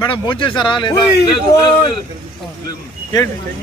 Madam భోజనం చేశారా లేదా?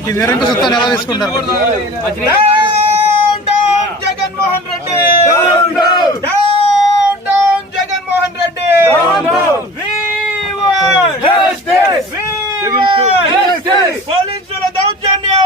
ఈ నిరంకుశ సత్తాన్ని ఎలా తీసుకుంటారు? జగన్మోహన్ రెడ్డి, జగన్మోహన్ రెడ్డి, పోలీసుల దౌర్జన్యం.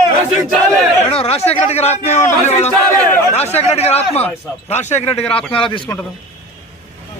మేడం రాజశేఖర రెడ్డి గారి ఆత్మ ఏమంటుంది? రాజశేఖర రెడ్డి గారి ఆత్మ ఎలా తీసుకుంటుంది?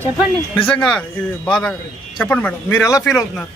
చెప్పండి. నిజంగా ఇది బాధ. చెప్పండి మేడం, మీరు ఎలా ఫీల్ అవుతున్నారు?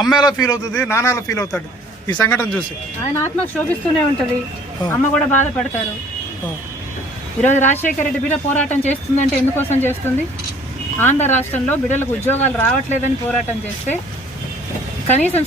అమ్మ ఎలా ఫీల్ అవుతుంది, నాన్న ఎలా ఫీల్ అవుతాడు ఈ సంఘటన చూసి? ఆయన ఆత్మ శోభిస్తూనే ఉంటది, అమ్మ కూడా బాధపడతారు. ఈరోజు రాజశేఖర రెడ్డి బిడ్డ పోరాటం చేస్తుందంటే ఎందుకోసం చేస్తుంది? ఆంధ్ర రాష్ట్రంలో బిడ్డలకు ఉద్యోగాలు రావట్లేదని పోరాటం చేస్తే కనీసం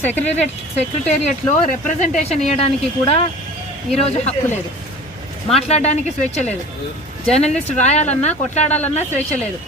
సెక్రటేరియట్లో రిప్రజెంటేషన్ ఇవ్వడానికి కూడా ఈరోజు హక్కు లేదు, మాట్లాడడానికి స్వేచ్ఛ లేదు, జర్నలిస్ట్ రాయాలన్నా కొట్లాడాలన్నా స్వేచ్ఛ లేదు.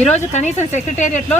ఈరోజు కనీసం సెక్రటేరియట్లో